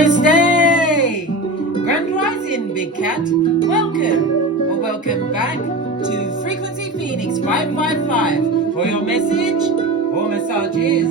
Namaste! Grand Rising, Big Cat. Welcome or welcome back to Frequency Phoenix 555 for your message or messages.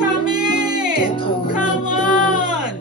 Come in! Come on!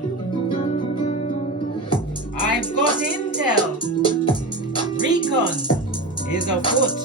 I've got intel. Recon is afoot.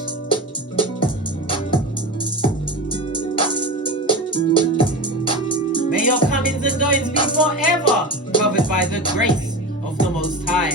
May your comings and goings be forever covered by the grace of the Most High.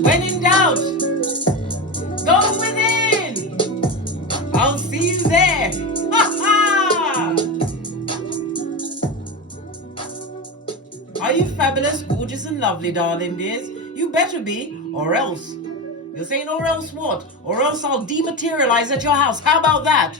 When in doubt, go within. I'll see you there. Ha ha! Are you fabulous, gorgeous, and lovely, darling dears? You better be, or else. You're saying, or else what? Or else I'll dematerialize at your house. How about that?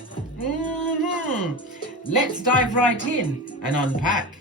Let's dive right in and unpack.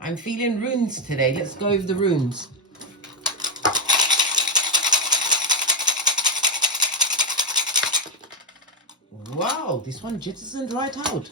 I'm feeling runes today. Let's go over the runes. Wow, this one jettisoned right out.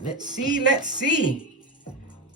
Let's see, let's see.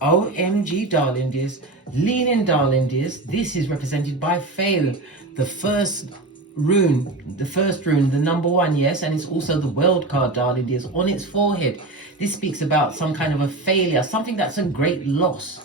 OMG, darling dears. Lean in, darling dears. This is represented by fail. The first rune, the number one, yes, and it's also the world card, darling dears, on its forehead. This speaks about some kind of a failure, something that's a great loss.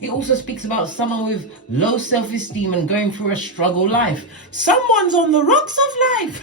It also speaks about someone with low self-esteem and going through a struggle life. Someone's on the rocks of life.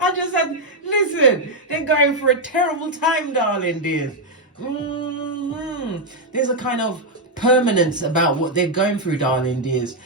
I just said, listen, they're going through a terrible time, darling dears. There's a kind of permanence about what they're going through, darling dears.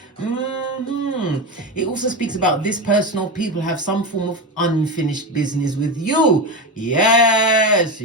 It also speaks about this person or people have some form of unfinished business with you. Yes.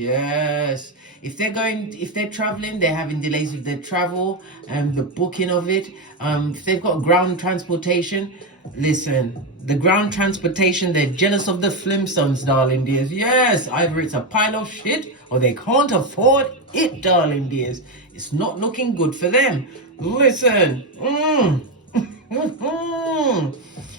If they're traveling, they're having delays with their travel and the booking of it. If they've got ground transportation, listen, the ground transportation, they're jealous of the Flintstones, darling dears. Yes, either it's a pile of shit or they can't afford it, darling dears. It's not looking good for them. Listen.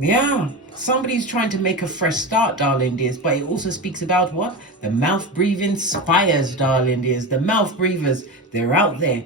Yeah, somebody's trying to make a fresh start, darling dears, but it also speaks about what? The mouth breathing spires, darling dears. The mouth breathers, they're out there.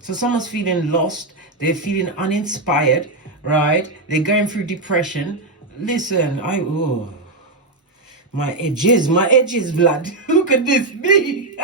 So someone's feeling lost. They're feeling uninspired, right? They're going through depression. Listen, my edges, blood. Look at this, me.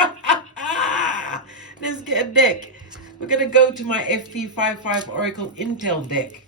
Let's get a deck. We're going to go to my FP55 Oracle Intel deck.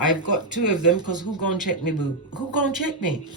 I've got two of them because who gonna check me, boo? Who gonna check me?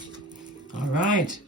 All right.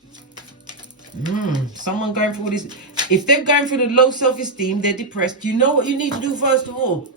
Someone going through this. If they're going through the low self-esteem, they're depressed. You know what you need to do first of all?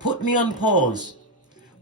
Put me on pause.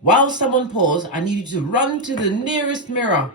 While someone pause, I need you to run to the nearest mirror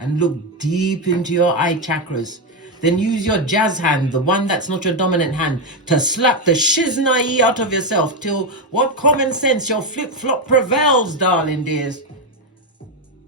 and look deep into your eye chakras. Then use your jazz hand, the one that's not your dominant hand, to slap the shiznai out of yourself till what common sense, your flip-flop prevails, darling dears.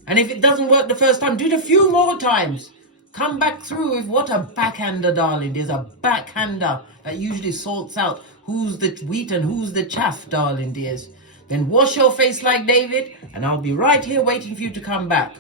And if it doesn't work the first time, do it a few more times. Come back through with what a backhander, darling dears. A backhander that usually sorts out who's the wheat and who's the chaff, darling dears. Then wash your face like David, and I'll be right here waiting for you to come back.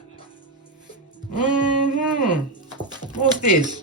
What's this?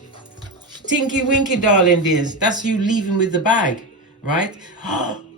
Tinky Winky, darling dears. That's you leaving with the bag, right?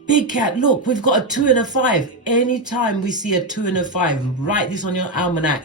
Big Cat, look, we've got a 2 and a 5. Anytime we see a 2 and a 5, write this on your almanac.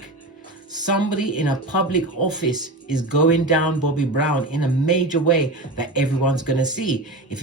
Somebody in a public office is going down Bobby Brown in a major way that everyone's going to see. It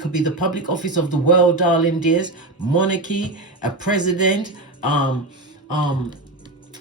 could be the public office of the world, darling dears, monarchy, a president,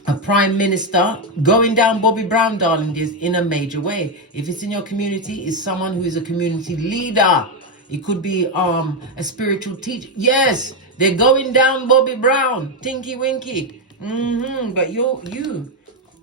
a prime minister, going down Bobby Brown, darling dears, in a major way. If it's in your community, it's someone who is a community leader. It could be a spiritual teacher. Yes, they're going down Bobby Brown, Tinky Winky. But you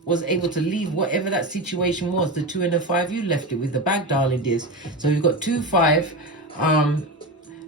was able to leave whatever that situation was, the 2 and the 5, you left it with the bag, darling dears. So you've got 2, 5,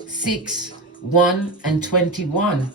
6, 1, and 21.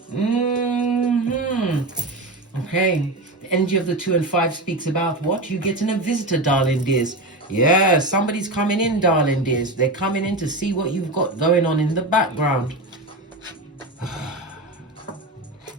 Okay. The energy of the 2 and 5 speaks about what? You getting a visitor, darling dears. Yeah, somebody's coming in, darling dears. They're coming in to see what you've got going on in the background.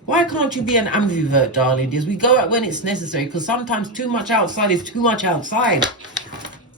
Why can't you be an ambivert, darling dears? We go out when it's necessary, because sometimes too much outside is too much outside.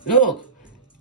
Look.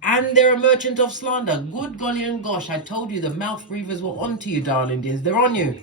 And they're a merchant of slander. Good golly and gosh, I told you the mouth breathers were onto you, darling dears. They're on you.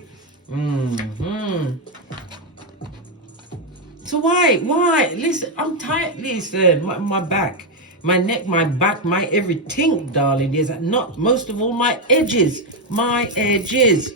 So why? Listen, I'm tired. Listen, my back, my neck, my back, my everything, darling dears. Not most of all, my edges. My edges.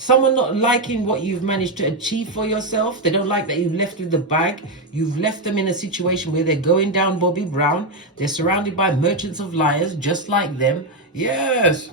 Someone not liking what you've managed to achieve for yourself. They don't like that you've left with the bag. You've left them in a situation where they're going down Bobby Brown. They're surrounded by merchants of liars, just like them. Yes.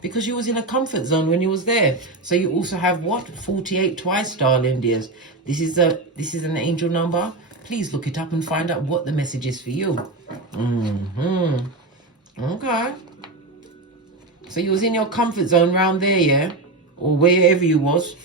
Because you was in a comfort zone when you was there. So you also have what? 48 twice, darling dears. This is an angel number. Please look it up and find out what the message is for you. Okay. So you was in your comfort zone round there, yeah? Or wherever you was.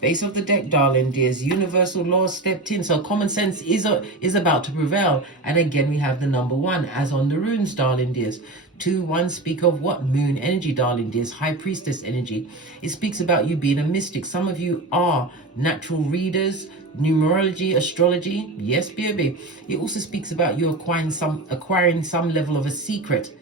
Base of the deck, darling dears. Universal law stepped in. So common sense is about to prevail. And again, we have the number 1, as on the runes, darling dears. 2, 1 speak of what? Moon energy, darling dears. High priestess energy. It speaks about you being a mystic. Some of you are natural readers. Numerology, astrology. Yes, baby. It also speaks about you acquiring some level of a secret.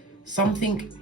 Something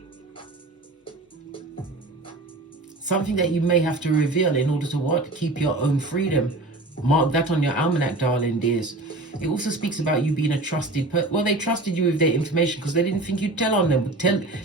that you may have to reveal in order to what? Keep your own freedom. Mark that on your almanac, darling dears. It also speaks about you being a trusted person. Well, they trusted you with their information because they didn't think you'd tell on them.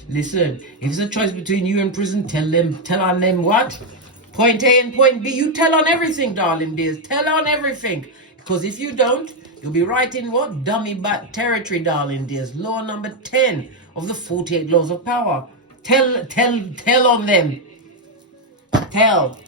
Listen, if it's a choice between you and prison, tell on them what? Point A and point B. You tell on everything, darling dears. Tell on everything. Because if you don't, you'll be right in what? Dummybat Territory, darling dears. Law number 10 of the 48 laws of power. Tell on them. Tell.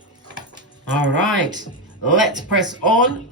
All right, let's press on.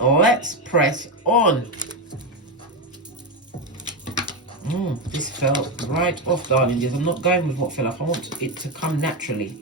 This fell right off, darling dears. I'm not going with what fell off. I want it to come naturally.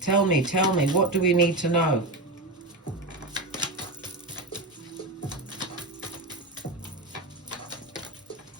Tell me, what do we need to know?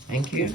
Thank you.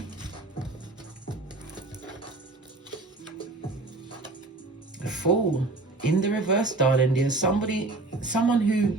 Fool in the reverse, darling dear. Someone who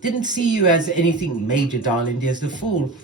didn't see you as anything major, darling dears. The Fool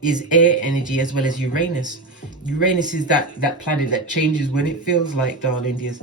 is air energy as well as Uranus. Uranus is that planet that changes when it feels like, darling dears.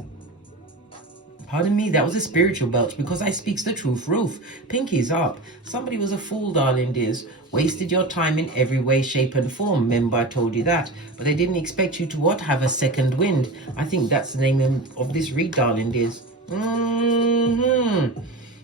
Pardon me, that was a spiritual belch because I speaks the truth, roof. Pinkies up. Somebody was a fool, darling dears. Wasted your time in every way, shape and form. Remember, I told you that. But they didn't expect you to what? Have a second wind. I think that's the name of this read, darling dears.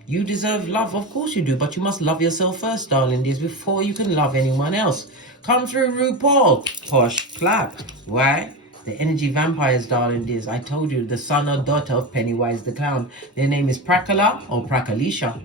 You deserve love. Of course you do. But you must love yourself first, darling dears, before you can love anyone else. Come through, RuPaul. Posh clap. Why? The energy vampires, darling dears. I told you, the son or daughter of Pennywise the Clown. Their name is Prakala or Prakalisha.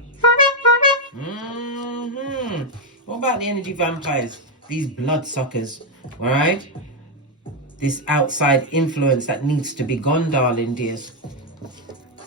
What about the energy vampires? These bloodsuckers, all right? This outside influence that needs to be gone, darling dears.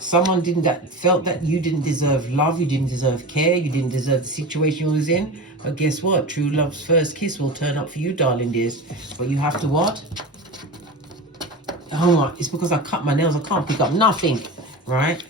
Someone felt that you didn't deserve love, you didn't deserve care, you didn't deserve the situation you was in. But guess what? True love's first kiss will turn up for you, darling dears. But you have to what? Oh, it's because I cut my nails. I can't pick up nothing, right?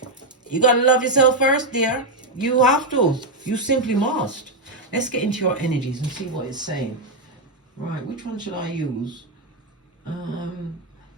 You got to love yourself first, dear. You have to. You simply must. Let's get into your energies and see what it's saying. Right, which one should I use?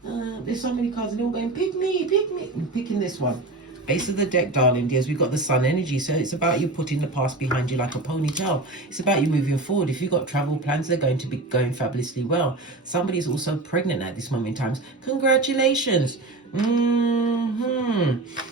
There's so many cards and they're all going, pick me. I'm picking this one. Base of the deck, darling dears, we've got the sun energy. So it's about you putting the past behind you like a ponytail. It's about you moving forward. If you've got travel plans, they're going to be going fabulously well. Somebody's also pregnant at this moment in time. Congratulations.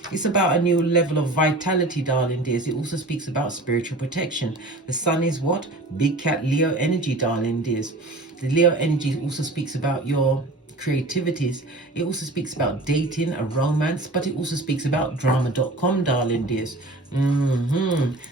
It's about a new level of vitality, darling dears. It also speaks about spiritual protection. The sun is what? Big cat Leo energy, darling dears. The Leo energy also speaks about your creativities. It also speaks about dating, a romance, but it also speaks about drama.com, darling dears.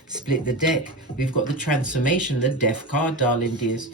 Split the deck. We've got the transformation, the death card, darling dears.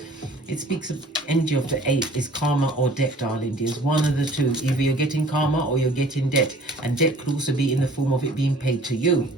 It speaks of energy of the 8 is karma or debt, darling dears. One of the two. Either you're getting karma or you're getting debt. And debt could also be in the form of it being paid to you.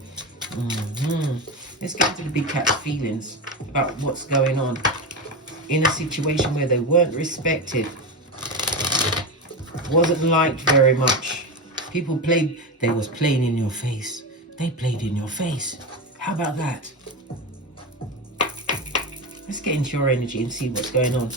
Let's get into the big cat's feelings about what's going on in a situation where they weren't respected. Wasn't liked very much. People played, they was playing in your face. They played in your face. How about that? Let's get into your energy and see what's going on.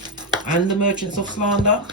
And the merchants of slander.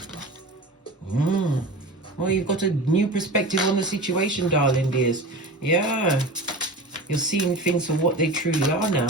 Well, you've got a new perspective on the situation, darling dears. Yeah. You're seeing things for what they truly are now.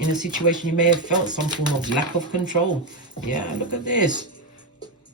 In a situation you may have felt some form of lack of control. Yeah, look at this.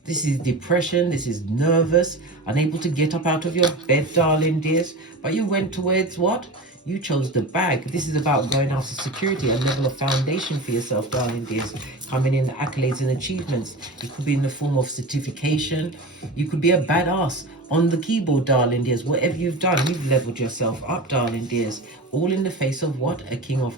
This is depression, this is nervous, unable to get up out of your bed, darling dears. But you went towards what? You chose the bag. This is about going after security, a level of foundation for yourself, darling dears. Coming in the accolades and achievements. It could be in the form of certification. You could be a badass on the keyboard, darling dears. Whatever you've done, you've leveled yourself up, darling dears. All in the face of what? A King of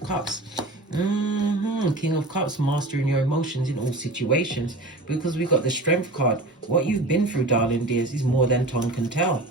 Cups. King of Cups, mastering your emotions in all situations, because we got the Strength card. What you've been through, darling dears, is more than tongue can tell.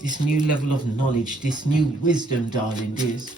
This new level of knowledge, this new wisdom, darling dears.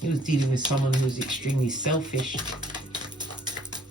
He was dealing with someone who was extremely selfish.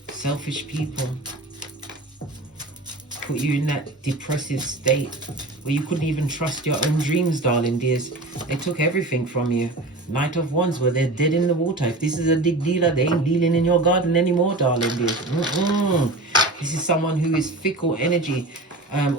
Selfish people. Put you in that depressive state where you couldn't even trust your own dreams, darling dears. They took everything from you. Knight of Wands, where they're dead in the water. If this is a big dealer, they ain't dealing in your garden anymore, darling dears. This is someone who is fickle energy,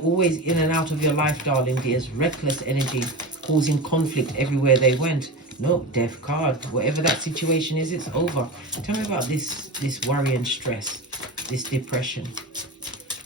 always in and out of your life, darling dears. Reckless energy, causing conflict everywhere they went. No, Death card. Whatever that situation is, it's over. Tell me about this worry and stress, this depression.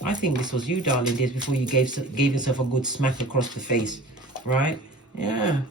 I think this was you, darling dears, before you gave yourself a good smack across the face, right? Yeah.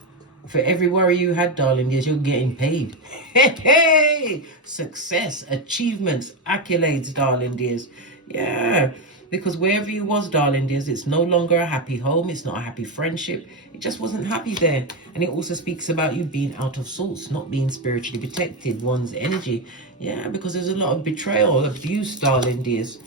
For every worry you had, darling dears, you're getting paid. Hey! Success, achievements, accolades, darling dears. Yeah. Because wherever you was, darling dears, it's no longer a happy home. It's not a happy friendship. It just wasn't happy there. And it also speaks about you being out of sorts, not being spiritually protected, one's energy. Yeah, because there's a lot of betrayal, abuse, darling dears.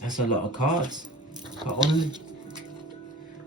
That's a lot of cards. But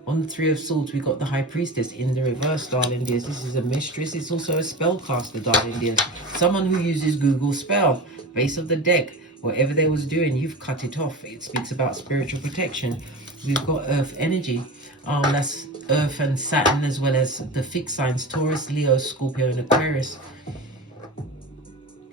on the Three of Swords, we got the High Priestess in the reverse, darling dears. This is a mistress. It's also a spellcaster, darling dears. Someone who uses Google spell. Base of the deck. Whatever they was doing, you've cut it off. It speaks about spiritual protection. We've got Earth energy. That's Earth and Saturn, as well as the fixed signs, Taurus, Leo, Scorpio, and Aquarius.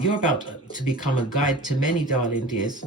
You're about to become a guide to many, darling dears.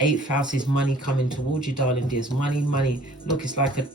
8th house is money coming towards you, darling dears. Money. Look, it's like a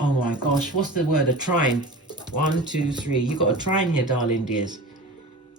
oh my gosh, what's the word? A trine. 1, 2, 3. You got a trine here, darling dears.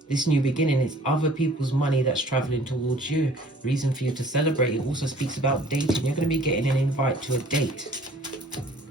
This new beginning is other people's money that's traveling towards you. Reason for you to celebrate. It also speaks about dating. You're going to be getting an invite to a date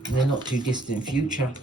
in the not too distant future.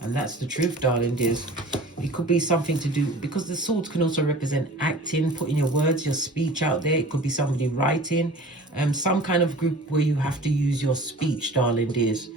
And that's the truth, darling dears. It could be something to do, because the swords can also represent acting, putting your words, your speech out there. It could be somebody writing, some kind of group where you have to use your speech, darling dears.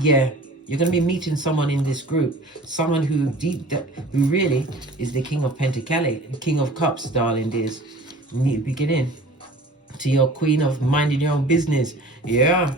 Yeah, you're going to be meeting someone in this group, someone who really is the King of Pentacles, King of Cups, darling dears. New beginning to your Queen of minding your own business. Yeah.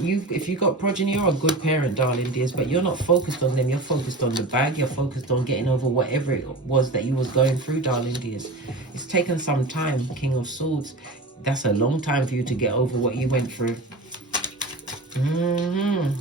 If you got progeny, you're a good parent, darling dears, but you're not focused on them. You're focused on the bag. You're focused on getting over whatever it was that you was going through, darling dears. It's taken some time, King of Swords. That's a long time for you to get over what you went through.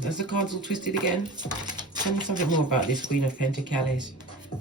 As the cards all twisted again. Tell me something more about this Queen of Pentacles.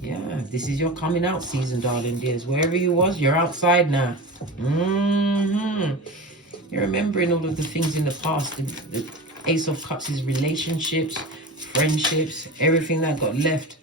Yeah, this is your coming out season, darling dears. Wherever you was, you're outside now. You're remembering all of the things in the past. The Ace of Cups is relationships, friendships, everything that got left,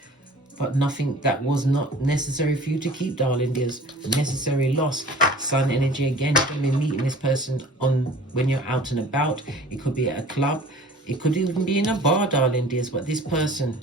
but nothing that was not necessary for you to keep, darling dears. Necessary loss. Sun energy again. You're going to be meeting this person when you're out and about. It could be at a club. It could even be in a bar, darling dears. But this person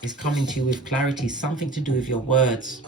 is coming to you with clarity. Something to do with your words.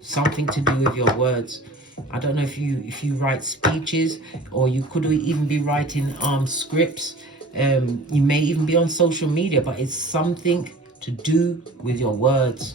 Something to do with your words. I don't know if you write speeches, or you could even be writing scripts. You may even be on social media, but it's something to do with your words.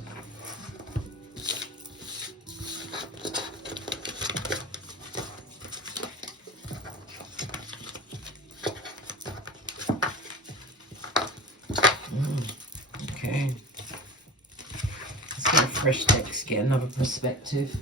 fresh decks, get another perspective.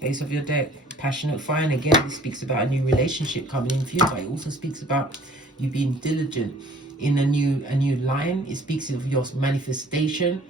Base of your deck, passionate fire. And again, this speaks about a new relationship coming in for you, but it also speaks about you being diligent in a new line. It speaks of your manifestation.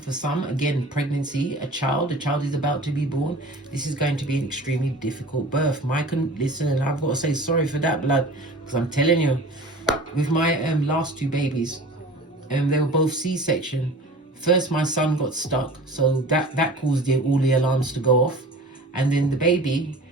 For some, again, pregnancy, a child is about to be born. This is going to be an extremely difficult birth. Listen, I've got to say sorry for that, blood, because I'm telling you, with my last two babies, they were both C-section. First, my son got stuck, so that caused all the alarms to go off. And then the baby,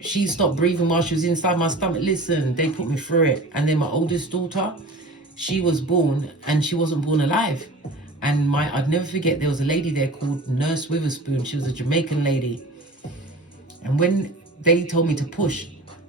she stopped breathing while she was inside my stomach. Listen, they put me through it. And then my oldest daughter, she was born and she wasn't born alive. And I'd never forget, there was a lady there called Nurse Witherspoon. She was a Jamaican lady. And when they told me to push,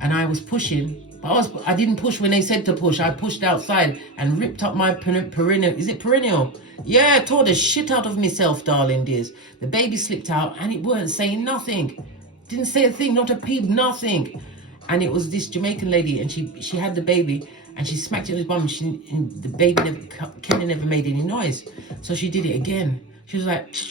and I was pushing, I didn't push when they said to push. I pushed outside and ripped up my perineal. Is it perineal? Yeah, tore the shit out of myself, darling dears. The baby slipped out and it weren't saying nothing. Didn't say a thing, not a peep, nothing. And it was this Jamaican lady, and she had the baby, and she smacked it on his bum, and the baby Kenny never made any noise. So she did it again. She was like,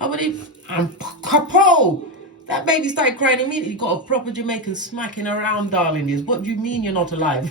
and kapo! That baby started crying immediately. Got a proper Jamaican smacking around, darling dears. What do you mean you're not alive?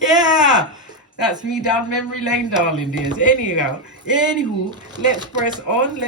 Yeah, that's me down memory lane, darling dears. Anywho, let's press on.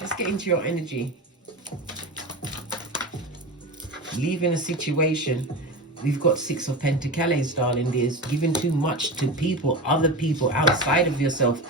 Let's get into your energy. Leaving a situation. We've got Six of Pentacles, darling dears. Giving too much to people, other people outside of yourself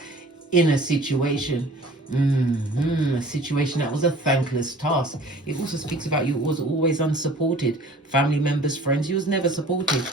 in a situation. A situation that was a thankless task. It also speaks about you was always unsupported. Family members, friends, you was never supported.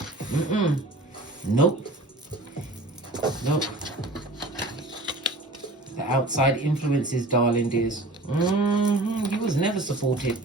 Nope. The outside influences, darling dears. You was never supported.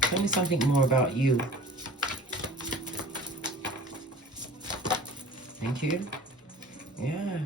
Tell me something more about you. Thank you. Yeah.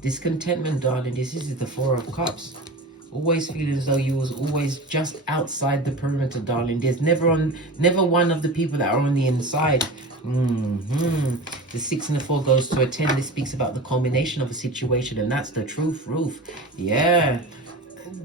Discontentment, darling. This is the Four of Cups. Always feeling as though you was always just outside the perimeter, darling. There's never one of the people that are on the inside. The 6 and the 4 goes to a 10. This speaks about the culmination of a situation, and that's the truth, Ruth. Yeah.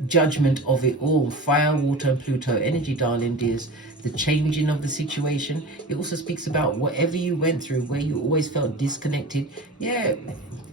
Judgment of it all. Fire, water, and Pluto energy, darling dears. The changing of the situation. It also speaks about whatever you went through, where you always felt disconnected. Yeah,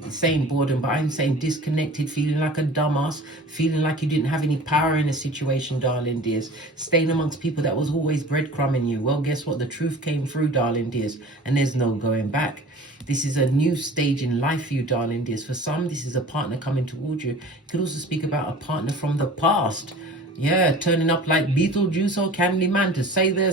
it's saying boredom, but I'm saying disconnected, feeling like a dumbass, feeling like you didn't have any power in a situation, darling dears. Staying amongst people that was always breadcrumbing you. Well, guess what? The truth came through, darling dears, and there's no going back. This is a new stage in life for you, darling dears. For some, this is a partner coming towards you. It could also speak about a partner from the past. Yeah, turning up like Beetlejuice or Candyman to say they're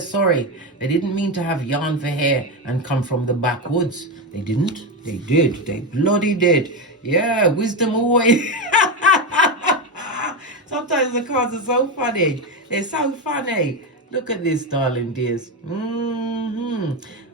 sorry. They didn't mean to have yarn for hair and come from the backwoods. They didn't. They did. They bloody did. Yeah, wisdom always. Sometimes the cards are so funny. They're so funny. Look at this, darling dears.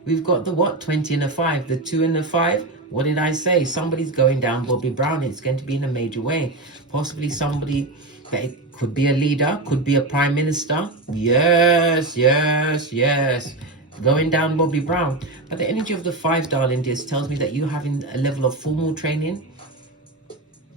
We've got the what? 20 and a 5. The 2 and the 5. What did I say? Somebody's going down Bobby Brown. It's going to be in a major way. Possibly somebody that it could be a leader, could be a prime minister. Yes. Going down Bobby Brown. But the energy of the 5, darling dears, tells me that you're having a level of formal training,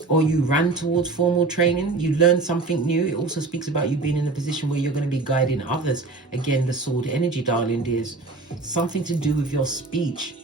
or you ran towards formal training. You learned something new. It also speaks about you being in a position where you're going to be guiding others. Again, the sword energy, darling dears. Something to do with your speech.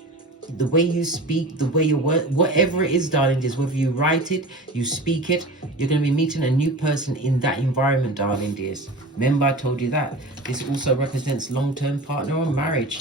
The way you speak, the way you work, whatever it is, darling dears, whether you write it, you speak it, you're going to be meeting a new person in that environment, darling dears. Remember, I told you that. This also represents long-term partner or marriage.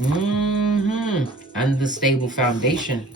And the stable foundation.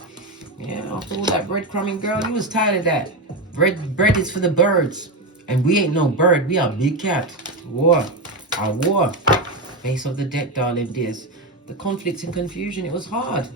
Yeah, after all that breadcrumbing, girl, you was tired of that. Bread is for the birds. And we ain't no bird, we are big cat. War. Our war. Base of the deck, darling dears. The conflicts and confusion, it was hard.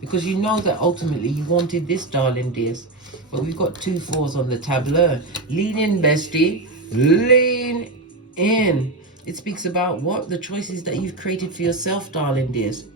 Because you know that ultimately you wanted this, darling dears. But we've got 2 4s on the tableau. Lean in, bestie. Lean in. It speaks about what? The choices that you've created for yourself, darling dears.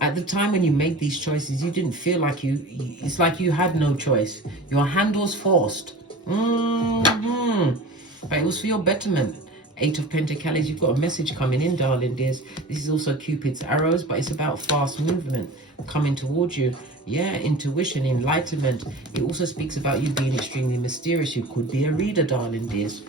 At the time when you made these choices, you didn't feel like it's like you had no choice. Your hand was forced. But it was for your betterment. Eight of Pentacles, you've got a message coming in, darling dears. This is also Cupid's arrows, but it's about fast movement coming towards you. Yeah, intuition, enlightenment. It also speaks about you being extremely mysterious. You could be a reader, darling dears.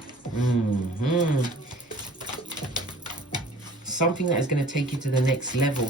Something that is going to take you to the next level.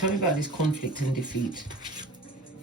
Tell me about this conflict and defeat.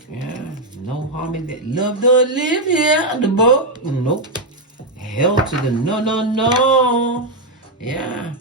Yeah, no harm in that. Love don't live here on the boat. Nope. Hell to the no, no, no. Yeah.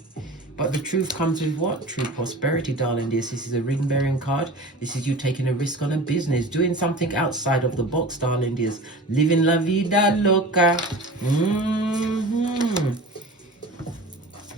But the truth comes with what? True prosperity, darling. This is a ring-bearing card. This is you taking a risk on a business. Doing something outside of the box, darling. This living la vida loca.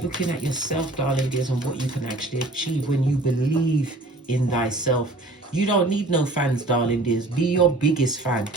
Looking at yourself, darling dears, and what you can actually achieve when you believe in thyself. You don't need no fans, darling dears. Be your biggest fan,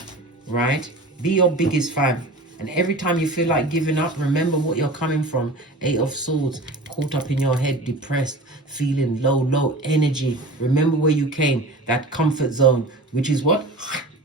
right? Be your biggest fan. And every time you feel like giving up, remember what you're coming from. Eight of Swords, caught up in your head, depressed, feeling low energy. Remember where you came, that comfort zone, which is what?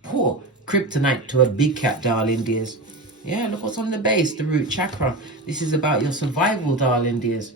Poor kryptonite to a big cat, darling dears. Yeah, look what's on the base, the root chakra. This is about your survival, darling dears.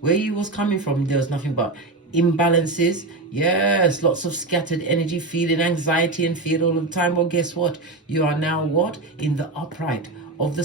Where you was coming from, there was nothing but imbalances. Yes, lots of scattered energy, feeling anxiety and fear all the time. Well, guess what? You are now what? In the upright of the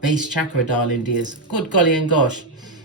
base chakra, darling dears. Good golly and gosh.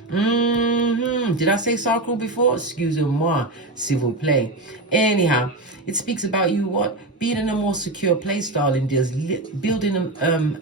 Did I say sacral before? Excusez-moi, s'il vous plaît. Anyhow, it speaks about you what? Being in a more secure place, darling dears. Building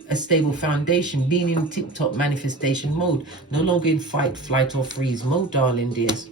a stable foundation. Being in tip-top manifestation mode. No longer in fight, flight, or freeze mode, darling dears.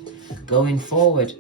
Going forward.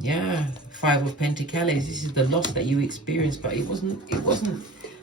Yeah. Five of Pentacles. This is the loss that you experienced, but it wasn't.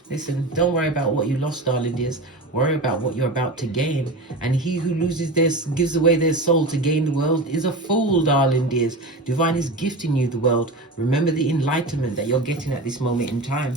Listen, don't worry about what you lost, darling dears. Worry about what you're about to gain. And he who loses gives away their soul to gain the world is a fool, darling dears. Divine is gifting you the world. Remember the enlightenment that you're getting at this moment in time.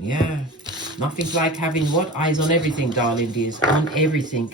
Yeah. Nothing like having what? Eyes on everything, darling dears. On everything.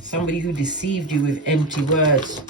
Somebody who deceived you with empty words.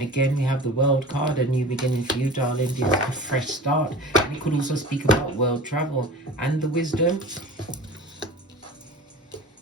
Again, we have the World card, a new beginning for you, darling. It's a fresh start. And it could also speak about world travel and the wisdom.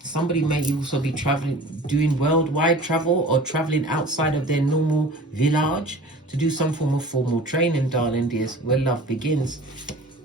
Somebody may also be traveling, doing worldwide travel or traveling outside of their normal village to do some form of formal training, darling dears, where love begins.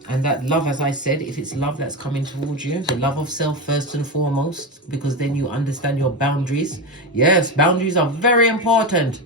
And that love, as I said, if it's love that's coming towards you, the love of self first and foremost, because then you understand your boundaries. Yes, boundaries are very important.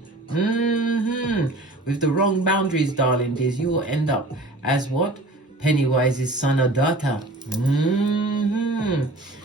With the wrong boundaries, darling dears, you will end up as what? Pennywise's son or daughter.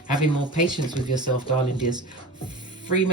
Having more patience with yourself, darling dears. Three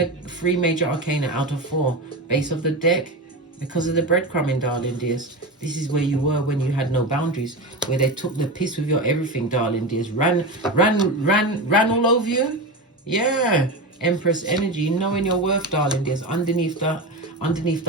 major arcana out of 4. Base of the deck. Because of the breadcrumbing, darling dears. This is where you were when you had no boundaries. Where they took the piss with your everything, darling dears. Ran all over you. Yeah. Empress energy. Knowing your worth, darling dears. Underneath the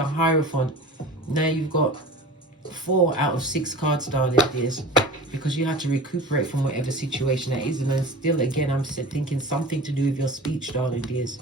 Hierophant. Now you've got 4 out of 6 cards, darling dears. Because you had to recuperate from whatever situation that is. And then still, again, I'm thinking something to do with your speech, darling dears.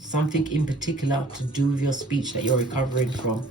Something in particular to do with your speech that you're recovering from.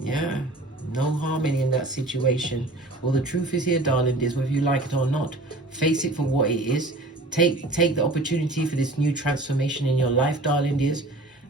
Yeah, no harmony in that situation. Well, the truth is here, darling dears, whether you like it or not. Face it for what it is. Take the opportunity for this new transformation in your life, darling dears.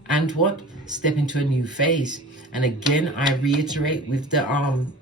And what? Step into a new phase. And again, I reiterate with the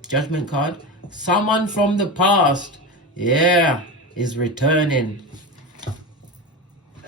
Judgment card. Someone from the past, yeah, is returning.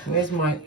Where's my...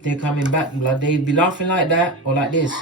They're coming back. Like they be laughing like that or like this.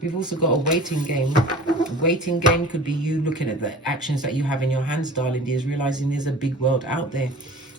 We've also got a waiting game. A waiting game could be you looking at the actions that you have in your hands, darling dears, realizing there's a big world out there.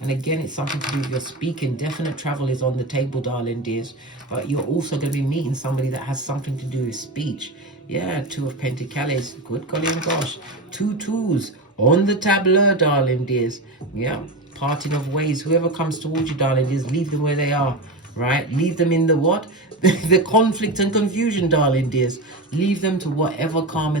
And again, it's something to do with your speaking. Definite travel is on the table, darling dears. But you're also going to be meeting somebody that has something to do with speech. Yeah, 2 of Pentacles. Good golly and gosh. 2 2s on the tableau, darling dears. Yeah, parting of ways. Whoever comes towards you, darling dears, leave them where they are. Right? Leave them in the what? The conflict and confusion, darling dears. Leave them to whatever karma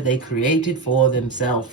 they created for themselves.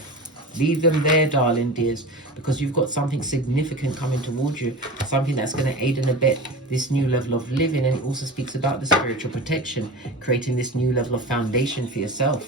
Leave them there, darling dears, because you've got something significant coming towards you, something that's going to aid and abet this new level of living. And it also speaks about the spiritual protection, creating this new level of foundation for yourself.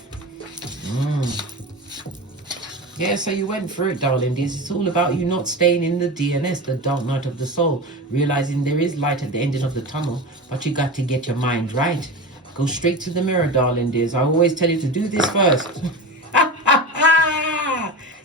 Yeah, so you went through it, darling dears. It's all about you not staying in the DNS, the dark night of the soul, realizing there is light at the ending of the tunnel, but you got to get your mind right. Go straight to the mirror, darling dears. I always tell you to do this first.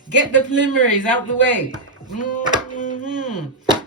Get the preliminaries out the way.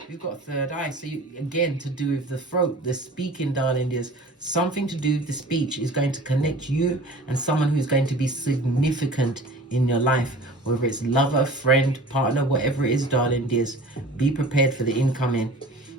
You've got third eye. So you, again, to do with the throat, the speaking, darling dears. Something to do with the speech is going to connect you and someone who's going to be significant in your life. Whether it's lover, friend, partner, whatever it is, darling dears. Be prepared for the incoming.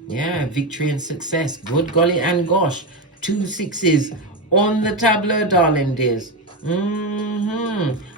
Yeah, victory and success. Good golly and gosh. 2 6s on the tableau, darling dears.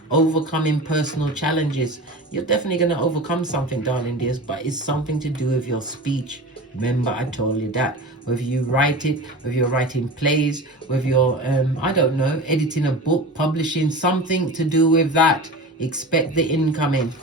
Overcoming personal challenges. You're definitely going to overcome something, darling dears, but it's something to do with your speech. Remember, I told you that. Whether you write it, whether you're writing plays, whether you're, I don't know, editing a book, publishing, something to do with that. Expect the incoming.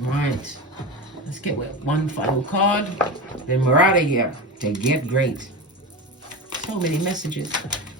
Right. Let's get one final card. Then we're out of here to get great. So many messages.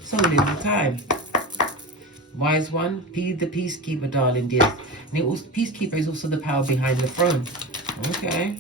So little time. Wise one, the peacekeeper, darling dears. And it also, peacekeeper is also the power behind the throne. Okay.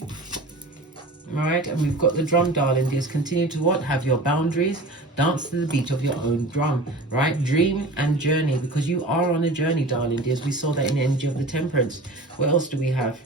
Right, and we've got the drum, darling dears. Continue to what? Have your boundaries. Dance to the beat of your own drum. Right? Dream and journey, because you are on a journey, darling dears. We saw that in the energy of the temperance. What else do we have?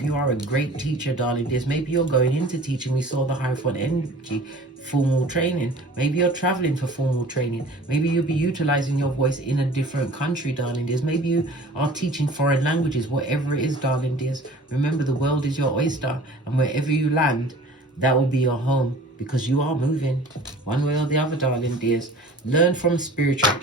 You are a great teacher, darling dears. Maybe you're going into teaching. We saw the Hierophant energy. Formal training. Maybe you're traveling for formal training. Maybe you'll be utilizing your voice in a different country, darling dears. Maybe you are teaching foreign languages. Whatever it is, darling dears, remember the world is your oyster, and wherever you land, that will be your home, because you are moving one way or the other, darling dears. Learn from spiritual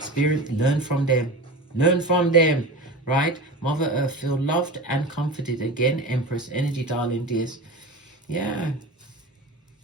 spirit. Learn from them. Learn from them. Right? Mother Earth, feel loved and comforted. Again, Empress energy, darling dears. Yeah.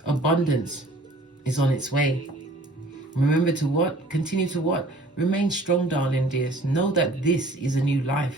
Abundance is on its way. Remember to what? Continue to what? Remain strong, darling dears. Know that this is a new life.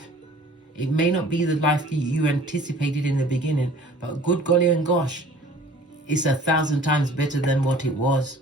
It may not be the life that you anticipated in the beginning, but good golly and gosh, it's 1,000 times better than what it was.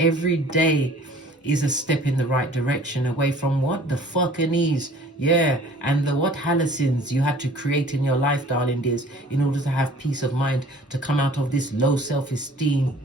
Every day is a step in the right direction, away from what? The fucking ease. Yeah, and the what hallucins you had to create in your life, darling dears, in order to have peace of mind, to come out of this low self-esteem.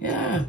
Yeah.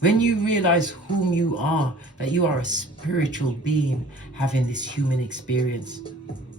When you realize whom you are, that you are a spiritual being having this human experience,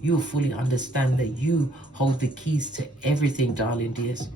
you will fully understand that you hold the keys to everything, darling dears.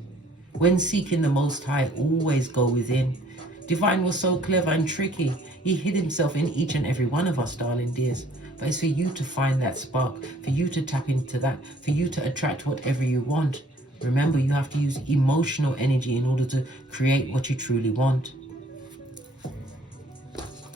When seeking the Most High, always go within. Divine was so clever and tricky. He hid himself in each and every one of us, darling dears. But it's for you to find that spark, for you to tap into that, for you to attract whatever you want. Remember, you have to use emotional energy in order to create what you truly want.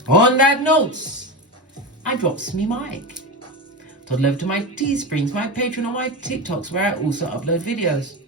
On that note, I drops me mic. Toddle over to my Teesprings, my Patreon, or my TikToks, where I also upload videos.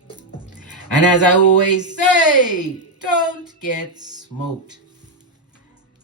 And as I always say, don't get smoked.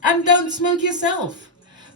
And don't smoke yourself.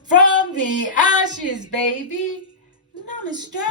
From the ashes, baby. Namaste.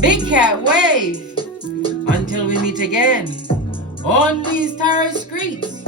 Big cat wave. Until we meet again on these tarot streets.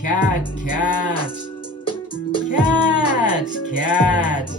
Cat, cat, cat, cat.